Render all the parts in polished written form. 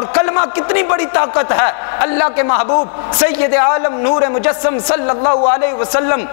اور کلمہ کتنی بڑی طاقت ہے۔ اللہ کے محبوب سید عالم نور مجسم صلی اللہ علیہ وسلم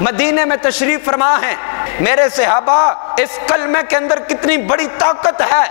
مدینے میں تشریف فرما ہیں۔ میرے صحابہ، اس کلمے کے اندر کتنی بڑی طاقت ہے۔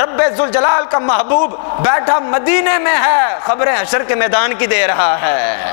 رب ذوالجلال کا محبوب بیٹھا مدینے میں ہے، خبریں حشر کے میدان کی دے رہا ہے،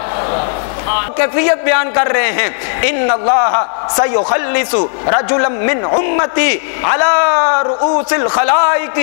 کیفیت بیان کر رہے ہیں۔ ان اللہ سیخلص رجلا من امتی علی رؤوس الخلائق،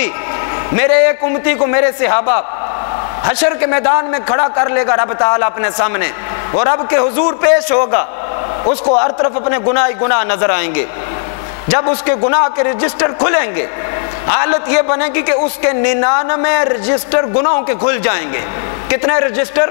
میرے ایک امتی کو، میرے صحابہ، حشر کے میدان میں کھڑا کر لے گا رب تعالیٰ اپنے سامنے، اور رب کے حضور پیش ہوگا۔ اس کو ہر طرف اپنے گناہ نظر آئیں گے۔ جب اس کے گناہ کے رجسٹر کھلیں گے، حالت یہ بنے گی کہ اس کے 99 رجسٹر گناہوں کے کھل جائیں گے۔ کتنے رجسٹر؟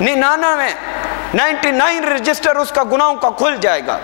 99 رجسٹر اس کا گناہوں کا کھل جائے گا۔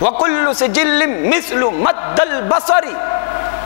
وَكُلُّ سِجِلٍ مِثْلُ مَدَّ الْبَصَرِ،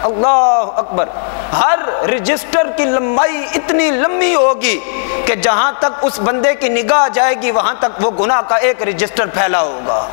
اللہ اکبر، ہر رجسٹر کی لمبائی اتنی لمبی ہوگی کہ جہاں تک اس بندے کی نگاہ جائے گی وہاں تک وہ گناہ کا ایک رجسٹر پھیلا ہوگا۔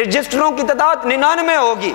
رجسٹروں کی تعداد 99 ہوگی،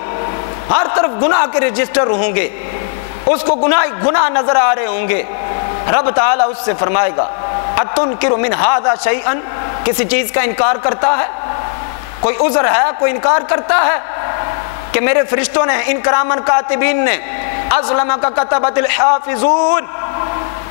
ہر طرف گناہ کے رجسٹر ہوں گے، اس کو گناہ نظر آ رہے ہوں گے۔ رب تعالیٰ اس سے فرمائے گا اَتُنْكِرُ مِنْ هَذَا شَيْئًا، کسی چیز کا انکار کرتا ہے؟ کوئی عذر ہے؟ کوئی انکار کرتا ہے کہ میرے فرشتوں نے، ان کرامن کاتبین نے، اظلمک کتبت الحافظون،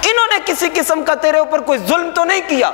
انہوں نے کسی قسم کا تیرے اوپر کوئی ظلم تو نہیں کیا؟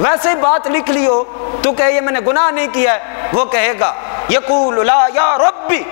ویسے ہی بات لکھ لی ہو، تو کہے یہ میں نے گناہ نہیں کیا ہے، وہ کہے گا یقول لا یا ربی،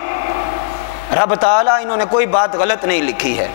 رب تعالیٰ انہوں نے کوئی بات غلط نہیں لکھی ہے،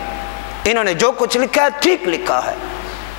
انہوں نے جو کچھ لکھا ہے ٹھیک لکھا ہے،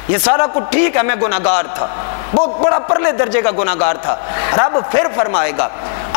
یہ سارا کچھ ٹھیک ہے، میں گناہگار تھا، بہت بڑا پرلے درجے کا گناہگار تھا۔ رب پھر فرمائے گا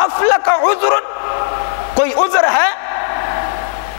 افلک عذر، کوئی عذر ہے؟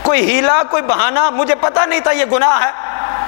کوئی ہیلا، کوئی بہانہ؟ مجھے پتہ نہیں تھا یہ گناہ ہے،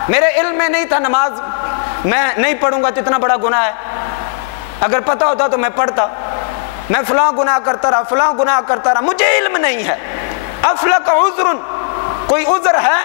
میرے علم میں نہیں تھا، نماز میں نہیں پڑھوں گا تو اتنا بڑا گناہ ہے، اگر پتہ ہوتا تو میں پڑھتا، میں فلاں گناہ کرتا رہا، فلاں گناہ کرتا رہا، مجھے علم نہیں ہے۔ افلک عذر، کوئی عذر ہے؟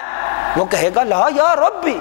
وہ کہے گا لا یا ربی،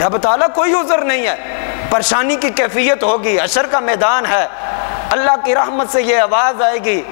رب تعالیٰ کوئی عذر نہیں ہے۔ پریشانی کی کیفیت ہوگی، حشر کا میدان ہے، اللہ کی رحمت سے یہ آواز آئے گی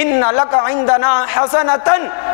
ان لک عندنا حسنۃ،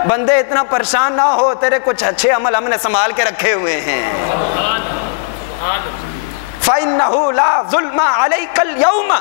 بندے اتنا پریشان نہ ہو، تیرے کچھ اچھے عمل ہم نے سنبھال کے رکھے ہوئے ہیں۔ فَإِنَّهُ لَا ظُلْمَ عَلَيْكَ الْيَوْمَ،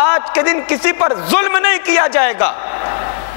آج کے دن کسی پر ظلم نہیں کیا جائے گا،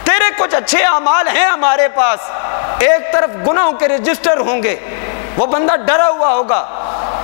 تیرے کچھ اچھے اعمال ہیں ہمارے پاس، ایک طرف گناہوں کے رجسٹر ہوں گے، وہ بندہ ڈرا ہوا ہوگا،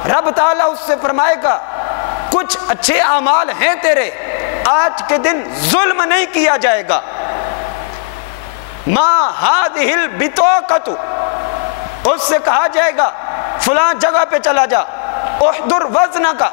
رب تعالیٰ اس سے فرمائے گا کچھ اچھے اعمال ہیں تیرے، آج کے دن ظلم نہیں کیا جائے گا۔ ما هذه البطاقة، اس سے کہا جائے گا فلاں جگہ پہ چلا جا، احضر وزنک،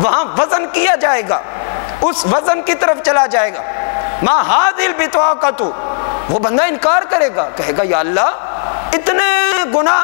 وہاں وزن کیا جائے گا، اس وزن کی طرف چلا جائے گا۔ ما هذه البطاقة، وہ بندہ انکار کرے گا، کہے گا یا اللہ اتنے گناہ،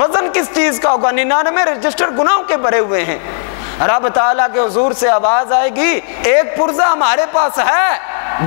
وزن کس چیز کا ہوگا؟ 99 رجسٹر گناہوں کے بھرے ہوئے ہیں۔ رب تعالیٰ کے حضور سے آواز آئے گی ایک پرزہ ہمارے پاس ہے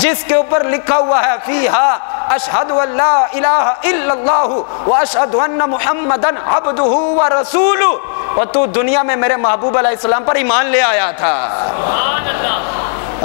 جس کے اوپر لکھا ہوا ہے فیہا اشہد ان لا الہ الا اللہ واشہد ان محمدن عبدہ ورسولہ، اور تو دنیا میں میرے محبوب علیہ السلام پر ایمان لے آیا تھا،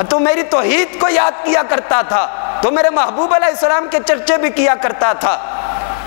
تو میری توحید کو یاد کیا کرتا تھا، تو میرے محبوب علیہ السلام کے چرچے بھی کیا کرتا تھا،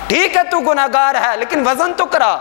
ٹھیک ہے تو گناہگار ہے لیکن وزن تو کرا۔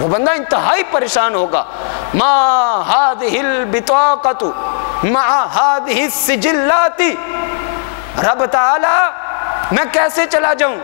وہ بندہ انتہائی پریشان ہوگا۔ ما هذه البطاقة مع هذه السجلات، رب تعالی میں کیسے چلا جاؤں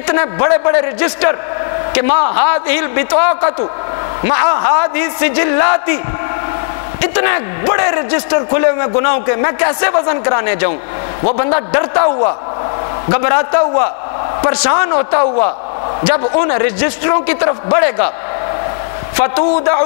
اتنے بڑے بڑے رجسٹر کہ ما هذه البطاقة مع هذه السجلات، اتنے بڑے رجسٹر کھلے ہوئے گناہوں کے، میں کیسے وزن کرانے جاؤں؟ وہ بندہ ڈرتا ہوا، گھبراتا ہوا، پریشان ہوتا ہوا جب ان رجسٹروں کی طرف بڑھے گا۔ فَتُودَعُ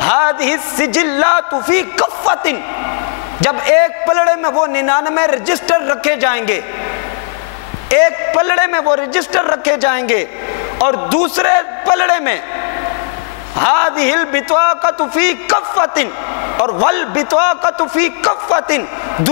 هَذِهِ السِّجِلَّاتُ فِي كَفَّةٍ، جب ایک پلڑے میں وہ 99 رجسٹر رکھے جائیں گے، ایک پلڑے میں وہ رجسٹر رکھے جائیں گے، اور دوسرے پلڑے میں هَذِهِ الْبِطَاقَةُ فِي كَفَّةٍ، اور وَالْبِطَاقَةُ فِي كَفَّةٍ،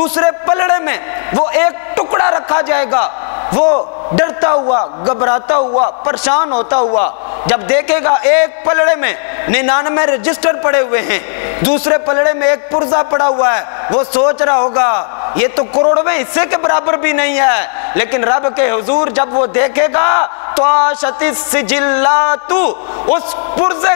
دوسرے پلڑے میں وہ ایک ٹکڑا رکھا جائے گا۔ وہ ڈرتا ہوا، گھبراتا ہوا، پریشان ہوتا ہوا جب دیکھے گا ایک پلڑے میں 99 رجسٹر پڑے ہوئے ہیں، دوسرے پلڑے میں ایک پرزہ پڑا ہوا ہے، وہ سوچ رہا ہوگا یہ تو کروڑویں حصے کے برابر بھی نہیں ہے، لیکن رب کے حضور جب وہ دیکھے گا تو آشت السجلات، اس پرزے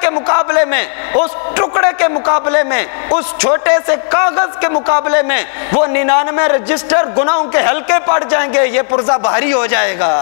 کے مقابلے میں، اس ٹکڑے کے مقابلے میں، اس چھوٹے سے کاغذ کے مقابلے میں وہ 99 رجسٹر گناہوں کے ہلکے پڑ جائیں گے، یہ پرزہ بھاری ہو جائے گا۔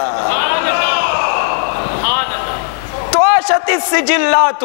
تو آشت السجلات،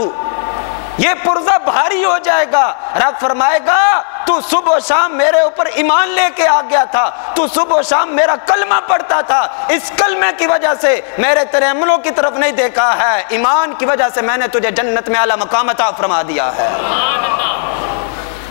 یہ پرزہ بھاری ہو جائے گا۔ رب فرمائے گا تو صبح و شام میرے اوپر ایمان لے کے آ گیا تھا، تو صبح و شام میرا کلمہ پڑھتا تھا، اس کلمے کی وجہ سے میرے تیرے عملوں کی طرف نہیں دیکھا ہے، ایمان کی وجہ سے میں نے تجھے جنت میں اعلیٰ مقام عطا فرما دیا ہے۔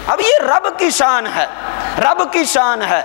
اب یہ رب کی شان ہے، رب کی شان ہے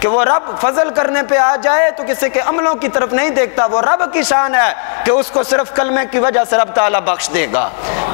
کہ وہ رب فضل کرنے پہ آ جائے تو کسی کے عملوں کی طرف نہیں دیکھتا، وہ رب کی شان ہے کہ اس کو صرف کلمے کی وجہ سے رب تعالیٰ بخش دے گا۔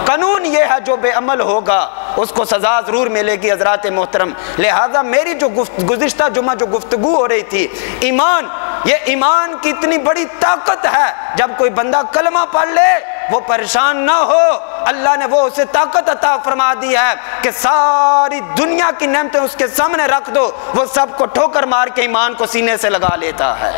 قانون یہ ہے جو بے عمل ہوگا اس کو سزا ضرور ملے گی حضرات محترم۔ لہٰذا میری جو گزشتہ جمعہ جو گفتگو ہو رہی تھی، ایمان، یہ ایمان کی اتنی بڑی طاقت ہے، جب کوئی بندہ کلمہ پڑھ لے وہ پریشان نہ ہو، اللہ نے وہ اسے طاقت عطا فرما دی ہے کہ ساری دنیا کی نعمتیں اس کے سامنے رکھ دو، وہ سب کو ٹھوکر مار کے ایمان کو سینے سے لگا لیتا ہے۔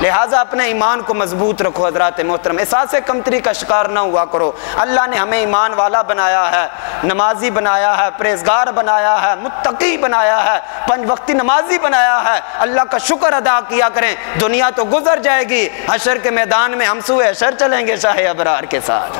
لہٰذا اپنے ایمان کو مضبوط رکھو حضرات محترم، احساس کمتری کا شکار نہ ہوا کرو۔ اللہ نے ہمیں ایمان والا بنایا ہے، نمازی بنایا ہے، پرہیزگار بنایا ہے، متقی بنایا ہے، 5 وقتی نمازی بنایا ہے۔ اللہ کا شکر ادا کیا کریں، دنیا تو گزر جائے گی، حشر کے میدان میں ہم سوئے حشر چلیں گے شاہ ابرار کے ساتھ۔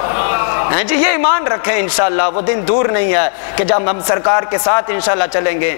ہیں جی، یہ ایمان رکھیں، انشاءاللہ وہ دن دور نہیں ہے کہ جب ہم سرکار کے ساتھ انشاءاللہ چلیں گے۔